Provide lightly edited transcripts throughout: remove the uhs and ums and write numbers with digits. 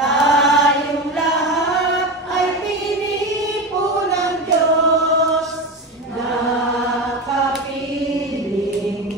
Tayong lahat ay pinipo ng Diyos, nakapiling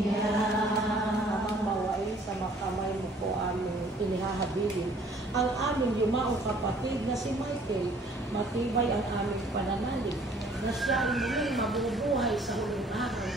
niya. Amang mawain sa makamay mo po aming inihahabilin. Ang aming yumaong kapatid na si Michael, matibay ang aming pananalig, na siya ay muling mabubuhay sa huling araw.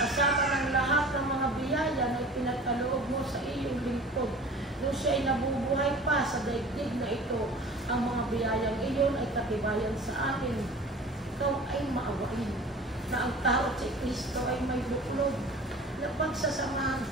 Kasama ng lahat ng mga biyaya na ipinagkaloob mo sa iyong lingkod, nung siya ay nabubuhay pa sa daigdig na ito, ang mga biyayang iyon ay katibayan sa akin. Ikaw ay maawain, na ang tao sa Kristo ay may luklog na pagsasamahan.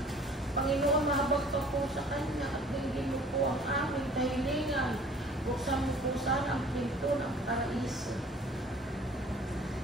Panginoon, mahabag ka po sa Kanya at dinggin mo po ang aming kahilingan. Buksan mo po sana ang pinto ng paraiso.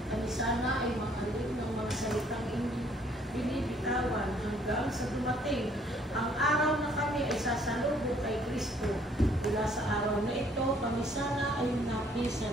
Kami sana ay makalim ng mga salitang hindi binibitawan hanggang sa dumating ang araw na kami ay sasalubong kay Kristo. Mula sa araw na ito, kami sana ay napisan,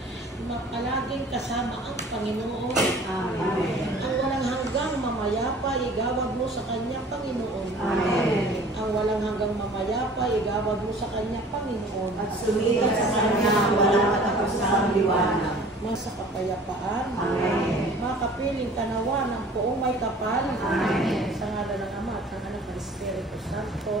palaging kasama ang Panginoon. Amen. Ang walang hanggang mamayapa, igawad mo sa Kanya, Panginoon. Amen. Ang walang hanggang mamayapa, igawad mo sa Kanya, Panginoon. At sumikat sa Kanya ang walang katapusang liwanag. Masa kapayapaan. Amen. Makapiling tanawan ng poong may kapal. Amen. Sa ngalan ng Ama at ng Anak ng Espiritu Santo.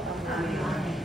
Amen. Amen.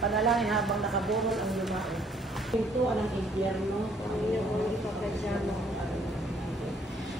Panalangin habang nakaburol ang lumaon. Pintuan ng impyerno, Panginoon, ipagkasya mo ang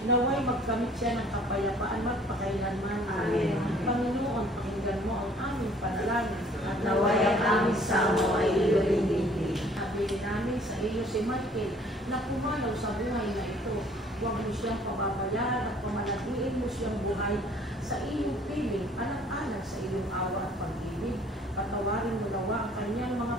naway magkamit siya ng kapayapaan magpakailanman. Amen. Panginoon, pakinggan mo ang aming panalangin. At naway ang aming samo ay iluling-tingin. Sabihin namin sa iyo si Michael na pumanaw sa buhay na ito. Huwag mo siyang pababayaan at pamanagin mo siyang buhay sa iyong piling, anak-anak sa iyong awa at pag-ibig. Patawarin mo nawa ang kanyang mga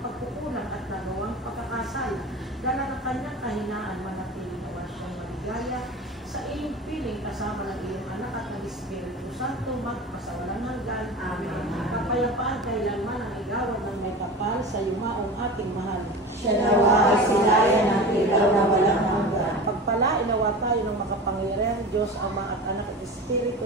pagkukulang at nagawang pagkakasal. Dala ng kanyang kahinaan, manatili nawa siyang maligaya sa iyong piling kasama ng iyong anak at ng Espiritu Santo magpasawalang hanggan. Amen. Kapayapaan kailanman ang igawad ng may kapal sa yumaong ating mahal. Siya nawa ay silayan ng ilaw na walang hanggan. Pagpalain nawa tayo ng makapangyarihang Diyos, Ama at Anak at Espiritu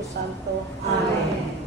Santo. Amen.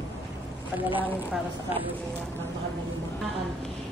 Panalangin para sa kaluluwa ng mahal na lumaan.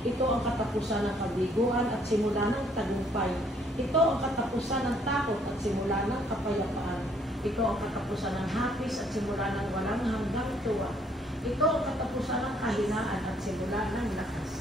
Ito ang katapusan ng kabiguan at simula ng tagumpay. Ito ang katapusan ng takot at simula ng kapayapaan. Ito ang katapusan ng hapis at simula ng walang hanggang tuwa. Ito ang katapusan ng kahinaan at simula ng lakas.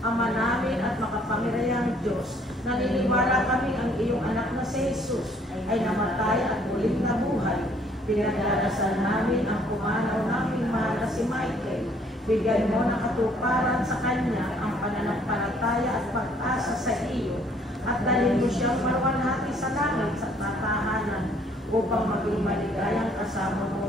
Ama namin at makapangyarihang Diyos, naniniwala kami ang iyong anak na si Jesus ay namatay at muling nabuhay. Pinagdarasal namin ang pumanaw naming mahal na si Michael. Bigyan mo ng katuparan sa kanya ang pananampalataya at pag-asa sa iyo at dalhin mo siyang marwalhati sa langit sa tatahanan upang maging maligayang kasama mo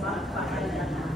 magpakailanman.